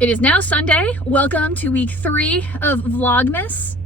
It is now Sunday. Welcome to week 3 of Vlogmas.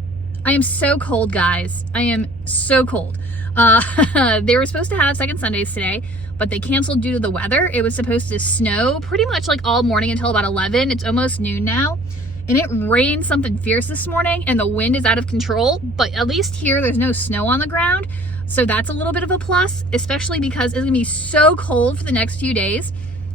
I am so cold, guys. I am so cold. They were supposed to have second Sundays today, but they canceled due to the weather. It was supposed to snow pretty much like all morning until about 11. It's almost noon now. And it rained something fierce this morning and the wind is out of control, but at least here there's no snow on the ground. So that's a little bit of a plus, especially because it's gonna be so cold for the next few days.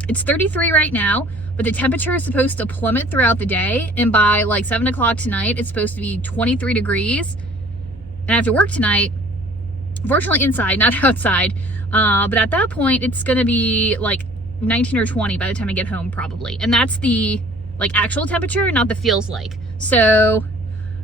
It's 33 right now, but the temperature is supposed to plummet throughout the day. And by like 7 o'clock tonight, it's supposed to be 23 degrees. And I have to work tonight, fortunately inside, not outside. But at that point, it's gonna be like 19 or 20 by the time I get home probably. And that's the like actual temperature, not the feels like. So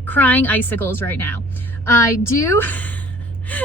crying icicles right now. I do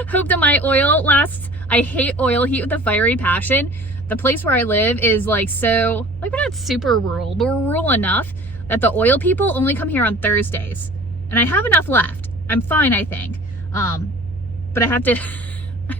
hope that my oil lasts. I hate oil heat with a fiery passion. The place where I live is like so, like we're not super rural, but we're rural enough that the oil people only come here on Thursdays. And I have enough left. I'm fine, I think. But I have to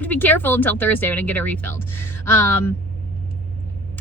be careful until Thursday when I get it refilled. But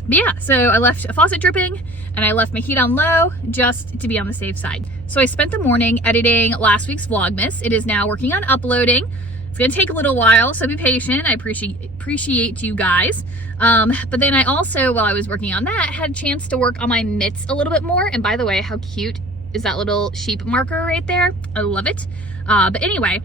yeah, so I left a faucet dripping and I left my heat on low just to be on the safe side. So I spent the morning editing last week's Vlogmas. It is now working on uploading. It's gonna take a little while, so be patient. I appreciate you guys. But then I also, while I was working on that, had a chance to work on my mitts a little bit more. And by the way, how cute is that little sheep marker right there? I love it. But anyway,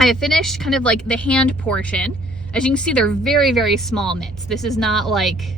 I have finished kind of like the hand portion. As you can see, they're very, very small mitts. This is not like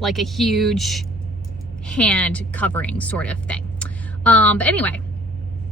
a huge hand covering sort of thing. But anyway,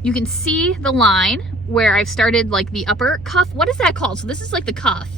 you can see the line where I've started like the upper cuff. What is that called? So this is like the cuff.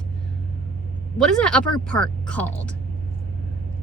What is that upper part called?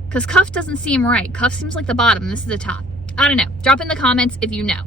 Because cuff doesn't seem right. Cuff seems like the bottom. This is the top. I don't know. Drop in the comments if you know.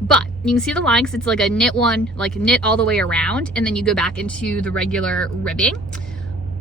But you can see the line because it's like a knit one, like knit all the way around. And then you go back into the regular ribbing.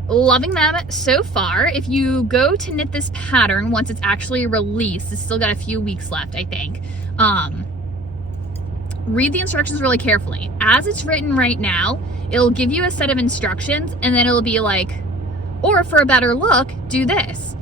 Loving them so far. If you go to knit this pattern once it's actually released, it's still got a few weeks left, I think. Read the instructions really carefully. As it's written right now, it'll give you a set of instructions and then it'll be like, or for a better look, do this.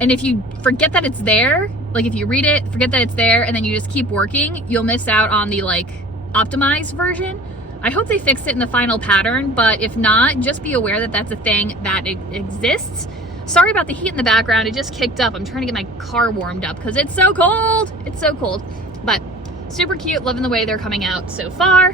And if you forget that it's there, like if you read it, forget that it's there, and then you just keep working, you'll miss out on the like optimized version. I hope they fixed it in the final pattern, but if not, just be aware that that's a thing that exists. Sorry about the heat in the background. It just kicked up. I'm trying to get my car warmed up because it's so cold. It's so cold, but super cute. Loving the way they're coming out so far.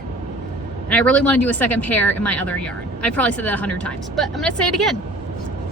And I really want to do a second pair in my other yarn. I probably said that 100 times, but I'm going to say it again.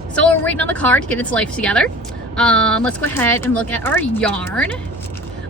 So we're waiting on the card to get its life together. Let's go ahead and look at our yarn.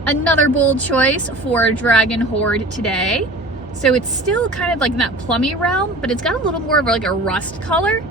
Another bold choice for Dragon Horde today. So it's still kind of like in that plummy realm, but it's got a little more of like a rust color.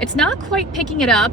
It's not quite picking it up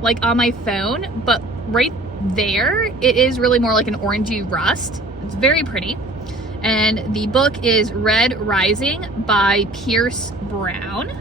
like on my phone, but right there, it is really more like an orangey rust. It's very pretty. And the book is Red Rising by Pierce Brown.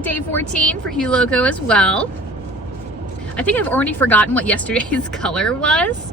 Day 14 for Hugh Loco as well. I think I've already forgotten what yesterday's color was,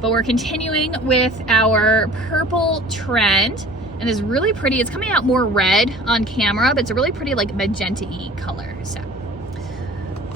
but we're continuing with our purple trend, and it's really pretty. It's coming out more red on camera, but it's a really pretty like magenta-y color. So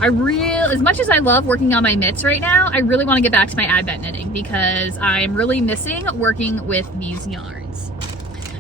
as much as I love working on my mitts right now, I really want to get back to my advent knitting because I'm really missing working with these yarns.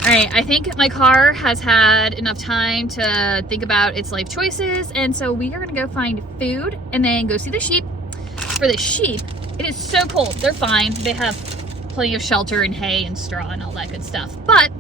All right, I think my car has had enough time to think about its life choices, and so we are gonna go find food and then go see the sheep. For the sheep, it is so cold. They're fine. They have plenty of shelter and hay and straw and all that good stuff. But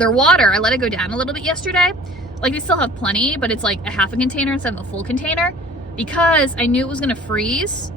their water, I let it go down a little bit yesterday. Like they still have plenty, but it's like a half a container instead of a full container because I knew it was gonna freeze,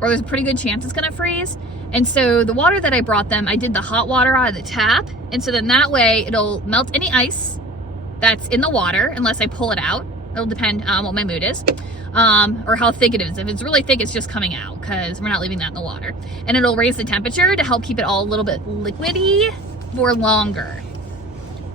or there's a pretty good chance it's gonna freeze. And so the water that I brought them, I did the hot water out of the tap. And so then that way it'll melt any ice that's in the water unless I pull it out. It'll depend on what my mood is, or how thick it is. If it's really thick, it's just coming out because we're not leaving that in the water. And it'll raise the temperature to help keep it all a little bit liquidy for longer.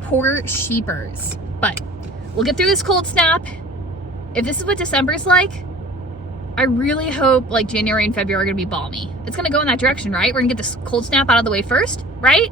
Poor sheepers. But we'll get through this cold snap. If this is what December's like, I really hope like January and February are gonna be balmy. It's gonna go in that direction, right? We're gonna get this cold snap out of the way first, right?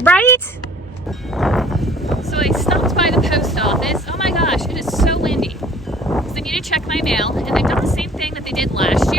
Right? So I stopped by the post office. Oh my gosh, it is so windy. So I need to check my mail, and they've done the same thing that they did last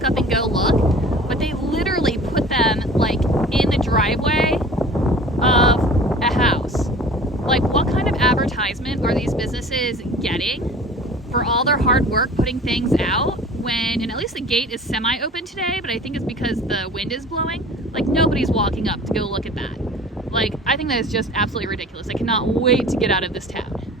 is getting for all their hard work putting things out when, and at least the gate is semi-open today, but I think it's because the wind is blowing. Like, nobody's walking up to go look at that. Like, I think that is just absolutely ridiculous. I cannot wait to get out of this town.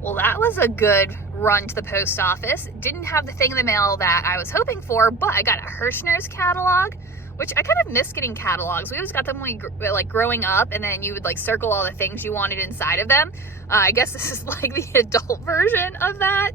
Well, that was a good run to the post office. Didn't have the thing in the mail that I was hoping for, but I got a Hirschner's catalog, which I kind of miss getting catalogs. We always got them when we, like, growing up, and then you would like circle all the things you wanted inside of them. I guess this is like the adult version of that.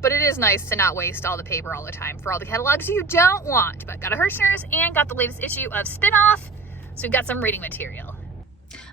But it is nice to not waste all the paper all the time for all the catalogs you don't want. But got a Hirschner's and got the latest issue of Spin-Off, so we've got some reading material.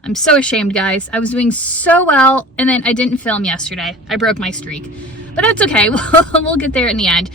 I'm so ashamed, guys. I was doing so well, and then I didn't film yesterday. I broke my streak. But that's okay. We'll get there in the end.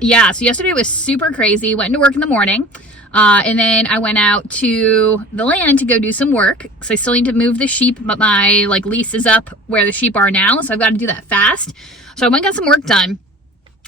Yeah, so yesterday was super crazy. Went into work in the morning, and then I went out to the land to go do some work, because I still need to move the sheep, but my like lease is up where the sheep are now, so I've got to do that fast. So I went and got some work done,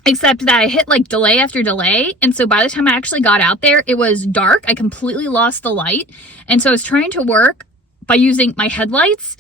except that I hit like delay after delay, and so by the time I actually got out there, it was dark. I completely lost the light, and so I was trying to work by using my headlights,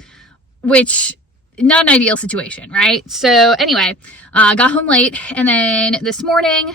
which not an ideal situation, right? So anyway, got home late, and then this morning,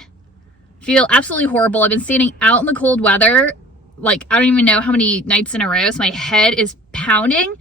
feel absolutely horrible. I've been standing out in the cold weather, like I don't even know how many nights in a row, so my head is pounding.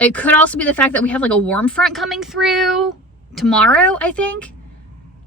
It could also be the fact that we have like a warm front coming through tomorrow, I think.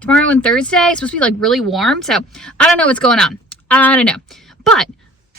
Tomorrow and Thursday, it's supposed to be like really warm, so I don't know what's going on. I don't know. But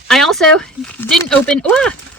I also didn't open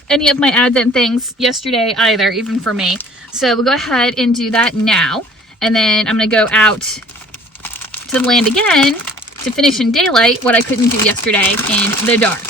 any of my Advent things yesterday either, even for me. So we'll go ahead and do that now. And then I'm going to go out to the land again to finish in daylight what I couldn't do yesterday in the dark.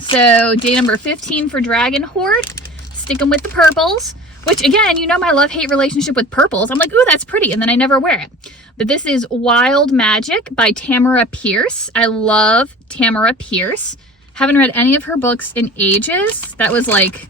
So day number 15 for Dragon Horde. Sticking with the purples, which again, you know my love-hate relationship with purples. I'm like, ooh, that's pretty, and then I never wear it. But this is Wild Magic by Tamara Pierce. I love Tamara Pierce. Haven't read any of her books in ages. That was like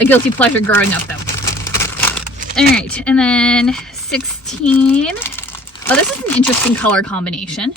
a guilty pleasure growing up, though. All right, and then 16. Oh, this is an interesting color combination.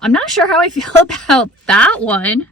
I'm not sure how I feel about that one.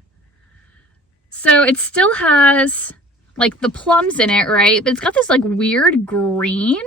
So it still has like the plums in it, right? But it's got this like weird green.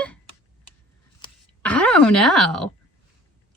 I don't know.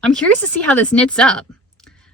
I'm curious to see how this knits up.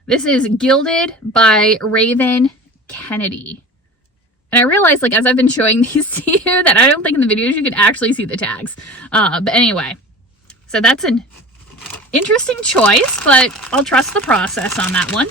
This is Gilded by Raven Kennedy. And I realized, like, as I've been showing these to you, that I don't think in the videos you could actually see the tags. But anyway, so that's an interesting choice, but I'll trust the process on that one.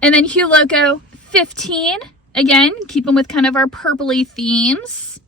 And then Hue Loco 15. Again, keeping with kind of our purpley themes.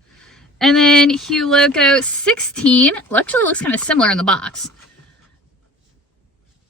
And then Hue Loco 16. Well, actually looks kind of similar in the box.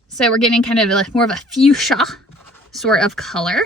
So we're getting kind of like more of a fuchsia sort of color.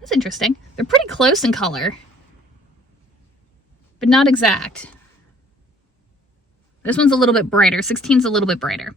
That's interesting. They're pretty close in color, but not exact. This one's a little bit brighter. 16's a little bit brighter.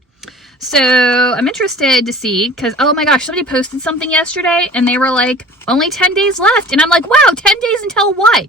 So I'm interested to see, because, oh my gosh, somebody posted something yesterday and they were like, only 10 days left. And I'm like, wow, 10 days until what?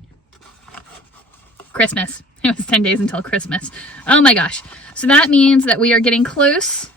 Christmas. It was 10 days until Christmas. Oh my gosh. So that means that we are getting close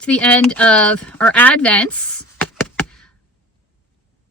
to the end of our Advents.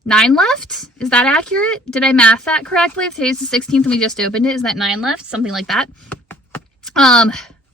9 left? Is that accurate? Did I math that correctly? If today's the 16th and we just opened it, is that 9 left? Something like that.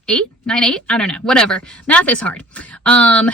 8? 9, 8? I don't know. Whatever. Math is hard. But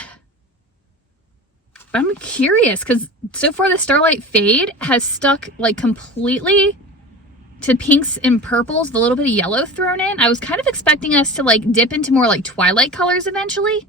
I'm curious, because so far the Starlight Fade has stuck like completely to pinks and purples, the little bit of yellow thrown in. I was kind of expecting us to like dip into more like twilight colors eventually.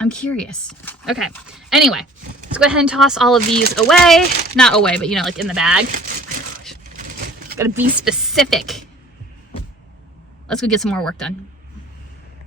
I'm curious. Okay. Anyway, let's go ahead and toss all of these away. Not away, but you know, like in the bag. Gotta be specific. Let's go get some more work done.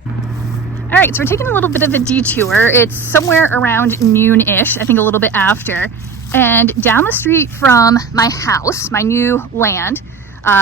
All right, so we're taking a little bit of a detour. It's somewhere around noon-ish, I think a little bit after. And down the street from my house, my new land,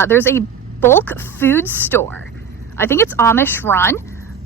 there's a bulk food store. I think it's Amish run,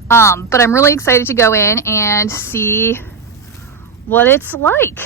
but I'm really excited to go in and see what it's like.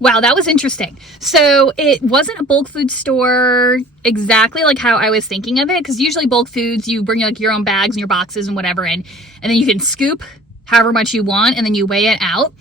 Wow, that was interesting. So it wasn't a bulk food store exactly like how I was thinking of it, because usually bulk foods, you bring like your own bags and your boxes and whatever in, and then you can scoop however much you want and then you weigh it out.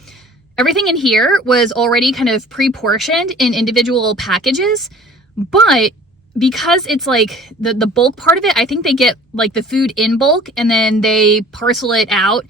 Everything in here was already kind of pre-portioned in individual packages, but because it's like the bulk part of it, I think they get like the food in bulk and then they parcel it out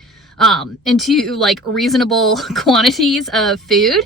into like reasonable quantities of food.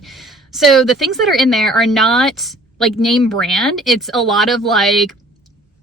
So the things that are in there are not like name brand. It's a lot of like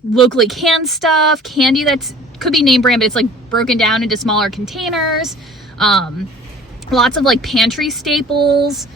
locally canned stuff, candy that could be name brand, but it's like broken down into smaller containers. Lots of like pantry staples,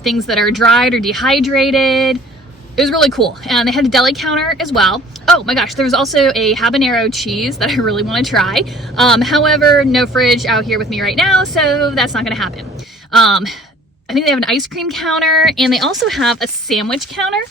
things that are dried or dehydrated. It was really cool. And they had a deli counter as well. Oh my gosh, there was also a habanero cheese that I really want to try. However, no fridge out here with me right now, so that's not going to happen. I think they have an ice cream counter, and they also have a sandwich counter.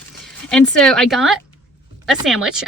And so I got a sandwich.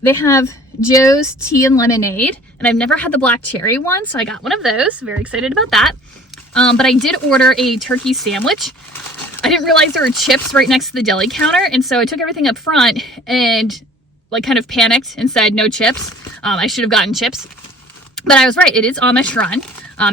They have Joe's tea and lemonade, and I've never had the black cherry one, so I got one of those. Very excited about that. But I did order a turkey sandwich. I didn't realize there were chips right next to the deli counter, and so I took everything up front and like kind of panicked and said no chips. I should have gotten chips, but I was right. It is Amish run.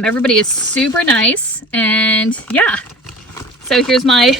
Everybody is super nice, and yeah. So here's my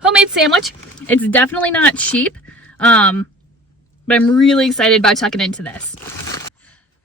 homemade sandwich. It's definitely not cheap, but I'm really excited about tucking into this.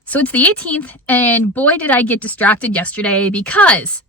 So it's the 18th, and boy did I get distracted yesterday because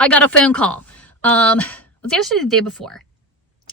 I got a phone call. Was it yesterday or the day before?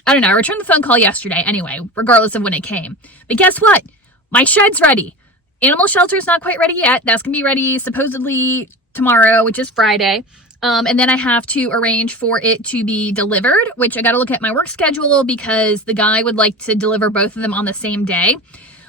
I don't know. I returned the phone call yesterday anyway, regardless of when it came. But guess what? My shed's ready. Animal shelter's not quite ready yet. That's going to be ready supposedly tomorrow, which is Friday. And then I have to arrange for it to be delivered, which I got to look at my work schedule because the guy would like to deliver both of them on the same day,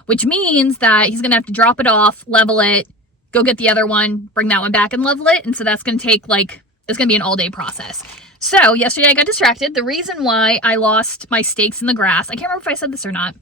which means that he's going to have to drop it off, level it, go get the other one, bring that one back and level it. And so that's going to take it's going to be an all day process. So yesterday I got distracted. The reason why I lost my stakes in the grass, I can't remember if I said this or not,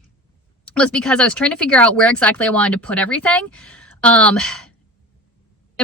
was because I was trying to figure out where exactly I wanted to put everything. And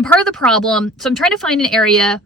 part of the problem, so I'm trying to find an area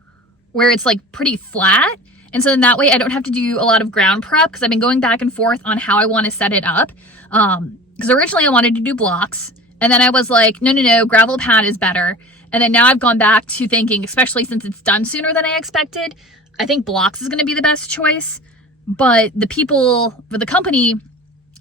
where it's like pretty flat. And so then that way I don't have to do a lot of ground prep because I've been going back and forth on how I want to set it up. Because originally I wanted to do blocks. And then I was like, no, gravel pad is better. And then now I've gone back to thinking, especially since it's done sooner than I expected, I think blocks is going to be the best choice. But the people for the company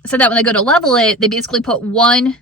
said that when they go to level it, they basically put one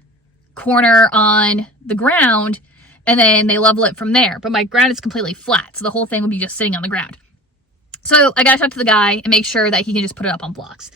corner on the ground and then they level it from there. But my ground is completely flat, so the whole thing would be just sitting on the ground. So I got to talk to the guy and make sure that he can just put it up on blocks.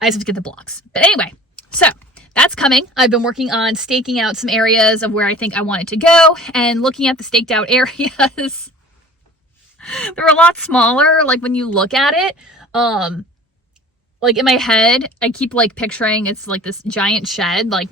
I just have to get the blocks. But anyway, so that's coming. I've been working on staking out some areas of where I think I want it to go and looking at the staked out areas. They're a lot smaller, like when you look at it. Like in my head, I keep like picturing it's like this giant shed, like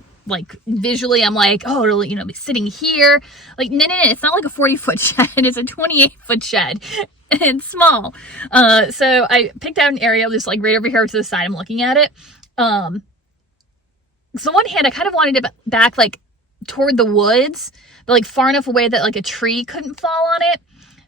visually I'm like, oh, it'll, be sitting here. Like, no, it's not like a 40-foot shed. It's a 28-foot shed. And it's small. So I picked out an area just like right over here to the side. I'm looking at it. So on one hand, I kind of wanted it back like toward the woods, but like far enough away that like a tree couldn't fall on it.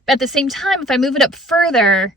But at the same time, if I move it up further,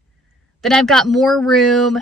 then I've got more room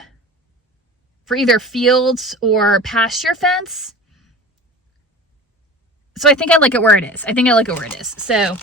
for either fields or pasture fence. So I think I like it where it is. So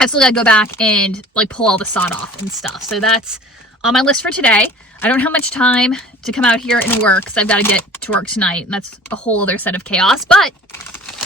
I still gotta go back and like pull all the sod off and stuff. So that's on my list for today. I don't have much time to come out here and work because I've got to get to work tonight, and that's a whole other set of chaos, but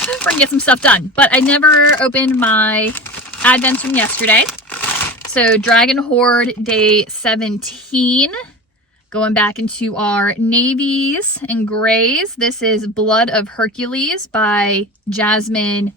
we're gonna get some stuff done. But I never opened my advents from yesterday. So Dragon Horde day 17. Going back into our navies and grays. This is Blood of Hercules by Jasmine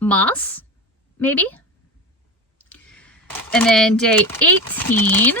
Moss, maybe? And then day 18.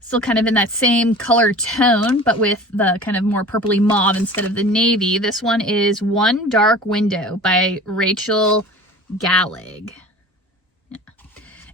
Still kind of in that same color tone, but with the kind of more purpley mauve instead of the navy. This one is One Dark Window by Rachel Gallig.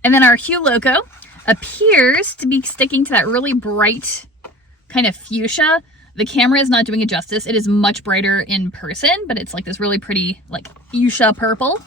And then our Hue Loco appears to be sticking to that really bright kind of fuchsia. The camera is not doing it justice. It is much brighter in person, but it's like this really pretty like fuchsia purple.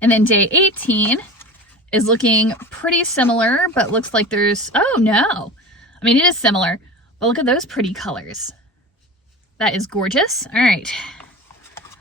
And then day 18 is looking pretty similar, but looks like there's, oh no. I mean, it is similar, but look at those pretty colors. That is gorgeous. All right.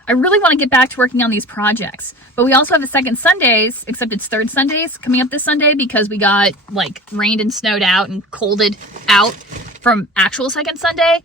I really want to get back to working on these projects. But we also have a second Sundays, except it's third Sundays coming up this Sunday because we got like rained and snowed out and colded out from actual second Sunday.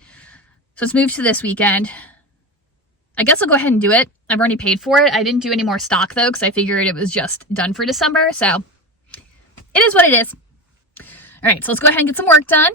So it's moved to this weekend. I guess I'll go ahead and do it. I've already paid for it. I didn't do any more stock though because I figured it was just done for December. So it is what it is. All right, so let's go ahead and get some work done.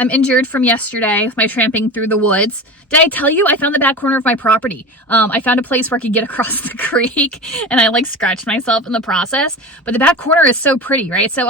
I'm injured from yesterday with my tramping through the woods. Did I tell you I found the back corner of my property? I found a place where I could get across the creek and I like scratched myself in the process. But the back corner is so pretty, right? So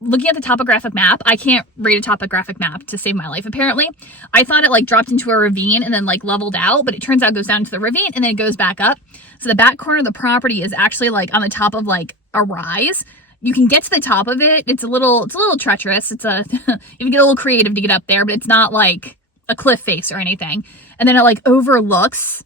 looking at the topographic map, I can't read a topographic map to save my life apparently. I thought it like dropped into a ravine and then like leveled out, but it turns out it goes down to the ravine and then it goes back up. So the back corner of the property is actually like on the top of like a rise. You can get to the top of it. It's a little treacherous. You can get a little creative to get up there, but it's not like a cliff face or anything. And then it like overlooks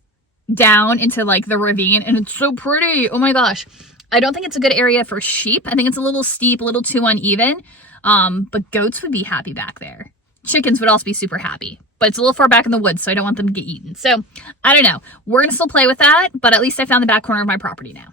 down into like the ravine and it's so pretty. Oh my gosh. I don't think it's a good area for sheep. I think it's a little steep, a little too uneven. But goats would be happy back there. Chickens would also be super happy, but it's a little far back in the woods, so I don't want them to get eaten. So I don't know. We're going to still play with that, but at least I found the back corner of my property now.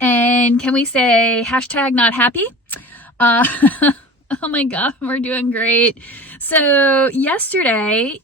And can we say hashtag not happy? Oh my God, we're doing great. So yesterday,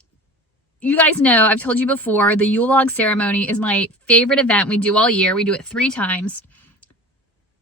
you guys know, I've told you before, the Yule log ceremony is my favorite event we do all year. We do it 3 times.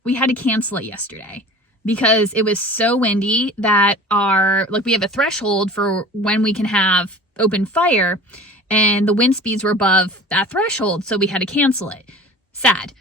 We had to cancel it yesterday because it was so windy that we have a threshold for when we can have open fire and the wind speeds were above that threshold. So we had to cancel it. Sad.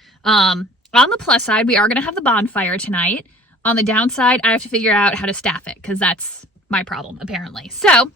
On the plus side, we are going to have the bonfire tonight. On the downside, I have to figure out how to staff it because that's my problem, apparently. So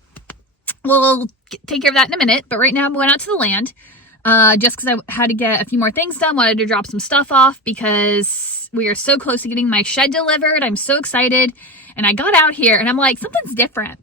we'll take care of that in a minute. But right now, I'm going out to the land just because I had to get a few more things done. Wanted to drop some stuff off because we are so close to getting my shed delivered. I'm so excited. And I got out here and I'm like, something's different.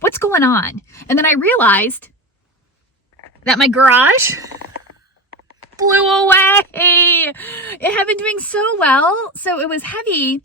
What's going on? And then I realized that my garage blew away. It had been doing so well. So it was heavy.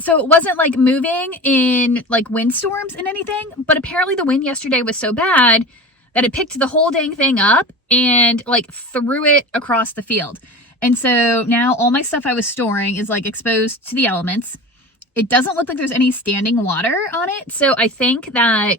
So it wasn't like moving in like windstorms and anything. But apparently the wind yesterday was so bad that it picked the whole dang thing up and like threw it across the field. And so now all my stuff I was storing is like exposed to the elements. It doesn't look like there's any standing water on it. So I think that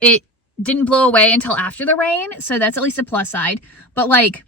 it didn't blow away until after the rain. So that's at least a plus side. But like,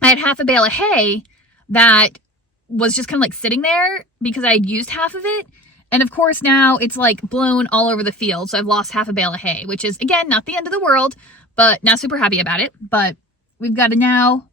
I had half a bale of hay that was just kind of like sitting there because I had used half of it. And of course now it's like blown all over the field. So I've lost half a bale of hay, which is again, not the end of the world, but not super happy about it. But we've got to now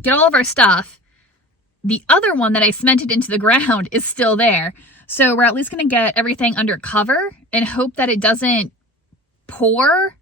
get all of our stuff. The other one that I cemented into the ground is still there. So we're at least going to get everything under cover and hope that it doesn't pour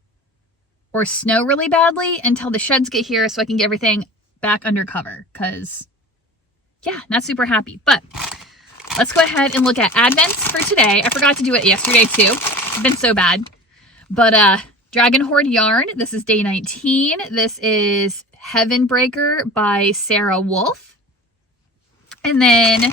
or snow really badly until the sheds get here so I can get everything back under cover because yeah, not super happy. But let's go ahead and look at advents for today. I forgot to do it yesterday too. It's been so bad. But Dragon Horde yarn. This is day 19. This is Heaven Breaker by Sarah Wolf. And then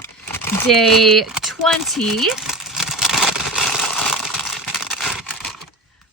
day 20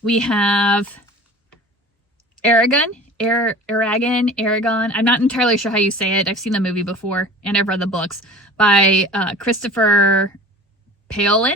we have Aragon. I'm not entirely sure how you say it. I've seen the movie before and I've read the books by Christopher Paolini.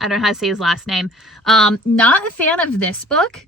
I don't know how to say his last name. Not a fan of this book.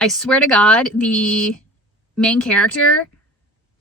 I swear to God, the main character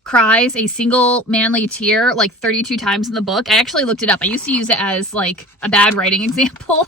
cries a single manly tear like 32 times in the book. I actually looked it up. I used to use it as like a bad writing example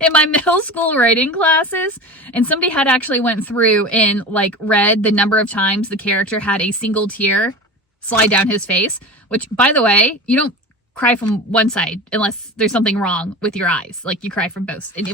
in my middle school writing classes, and somebody had actually went through and like read the number of times the character had a single tear slide down his face, which by the way, you don't cry from one side unless there's something wrong with your eyes. Like you cry from both. And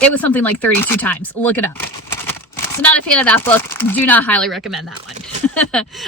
it was something like 32 times. Look it up. So not a fan of that book. Do not highly recommend that one.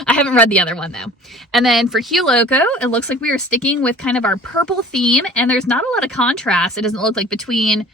I haven't read the other one though. And then for Hugh Loco, it looks like we are sticking with kind of our purple theme, and there's not a lot of contrast. It doesn't look like between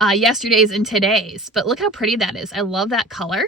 yesterday's and today's, but look how pretty that is. I love that color.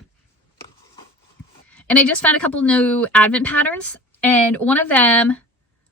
And I just found a couple new advent patterns, and one of them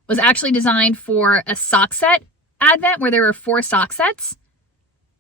was actually designed for a sock set advent where there were 4 sock sets.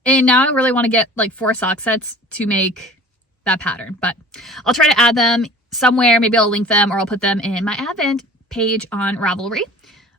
And now I really want to get like 4 sock sets to make that pattern. But I'll try to add them somewhere. Maybe I'll link them or I'll put them in my Advent page on Ravelry.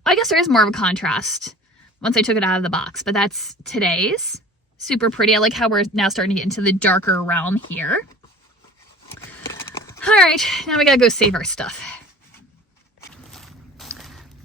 I guess there is more of a contrast once I took it out of the box. But that's today's. Super pretty. I like how we're now starting to get into the darker realm here. All right, now we gotta go save our stuff.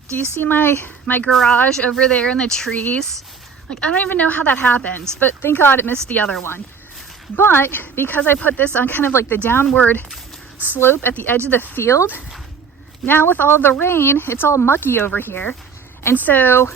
Do you see my garage over there in the trees? Like, I don't even know how that happens, but thank God it missed the other one. But because I put this on kind of like the downward slope at the edge of the field, now with all the rain, it's all mucky over here. And so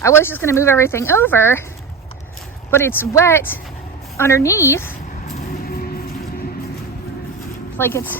I was just gonna move everything over, but it's wet underneath. Like it's,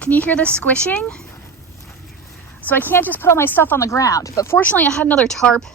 can you hear the squishing? So I can't just put all my stuff on the ground. But fortunately I had another tarp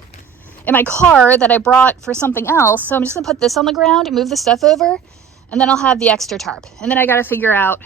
in my car that I brought for something else. So I'm just gonna put this on the ground and move the stuff over, and then I'll have the extra tarp. And then I gotta figure out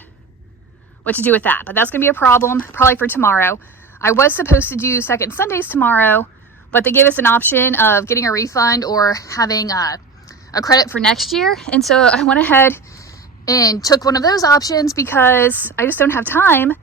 what to do with that. But that's gonna be a problem probably for tomorrow. I was supposed to do second Sundays tomorrow, but they gave us an option of getting a refund or having a credit for next year. And so I went ahead and took one of those options because I just don't have time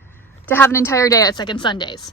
to have an entire day at second Sundays,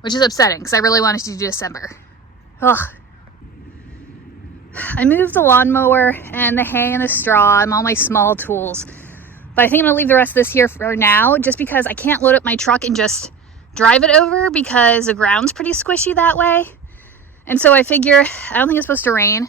which is upsetting because I really wanted to do December. Ugh. I moved the lawnmower and the hay and the straw and all my small tools, but I think I'm gonna leave the rest of this here for now just because I can't load up my truck and just drive it over because the ground's pretty squishy that way. And so I figure, I don't think it's supposed to rain,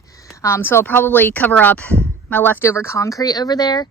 so I'll probably cover up my leftover concrete over there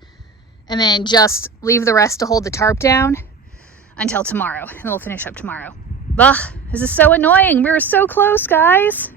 and then just leave the rest to hold the tarp down until tomorrow, and we'll finish up tomorrow. Ugh, this is so annoying. We were so close, guys.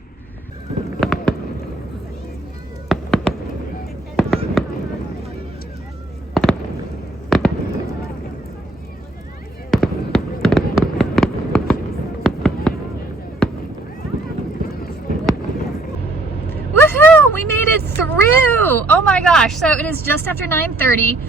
Woohoo! We made it through! Oh my gosh, so it is just after 9:30.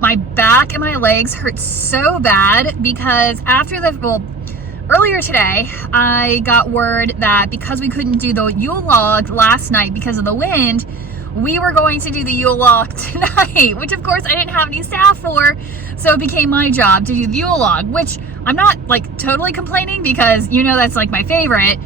My back and my legs hurt so bad because earlier today, I got word that because we couldn't do the Yule log last night because of the wind, we were going to do the Yule log tonight, which of course I didn't have any staff for, so it became my job to do the Yule log, which I'm not like totally complaining because you know that's like my favorite,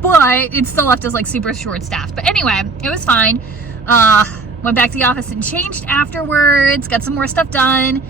but it still left us like super short staffed. But anyway, it was fine. Went back to the office and changed afterwards, got some more stuff done.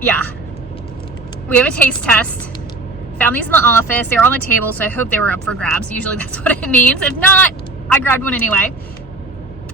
Yeah. We have a taste test. Found these in the office. They were on the table, so I hope they were up for grabs. Usually that's what it means. If not, I grabbed one anyway.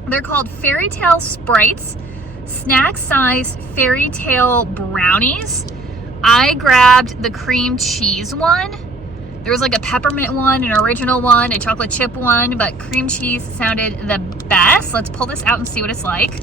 They're called Fairy Tale Sprites, snack size fairy tale brownies. I grabbed the cream cheese one. There was like a peppermint one, an original one, a chocolate chip one, but cream cheese sounded the best. Let's pull this out and see what it's like.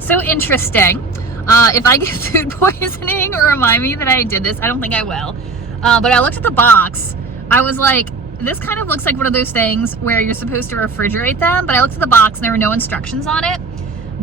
So interesting. If I get food poisoning or remind me that I did this, I don't think I will. But I looked at the box. I was like, this kind of looks like one of those things where you're supposed to refrigerate them, but I looked at the box and there were no instructions on it.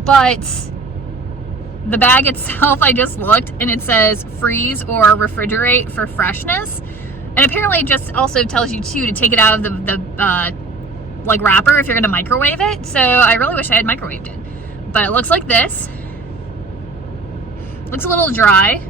But the bag itself, I just looked and it says freeze or refrigerate for freshness. And apparently it just also tells you too to take it out of the like wrapper if you're gonna microwave it. So I really wish I had microwaved it. But it looks like this. Looks a little dry.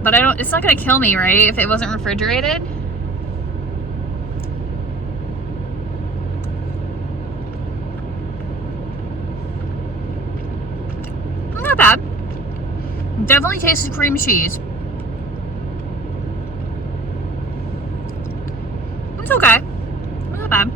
But it's not gonna kill me, right? If it wasn't refrigerated. Not bad. Definitely tastes cream cheese. It's okay. Not bad.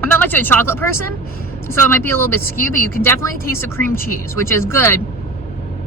I'm not much of a chocolate person, so it might be a little bit skewed, but you can definitely taste the cream cheese, which is good.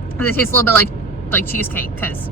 Because it tastes a little bit like cheesecake, because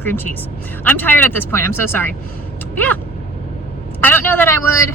cream cheese. I'm tired at this point. I'm so sorry. But yeah. I don't know that I would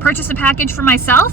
purchase a package for myself,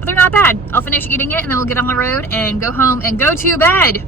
but they're not bad. I'll finish eating it, and then we'll get on the road and go home and go to bed.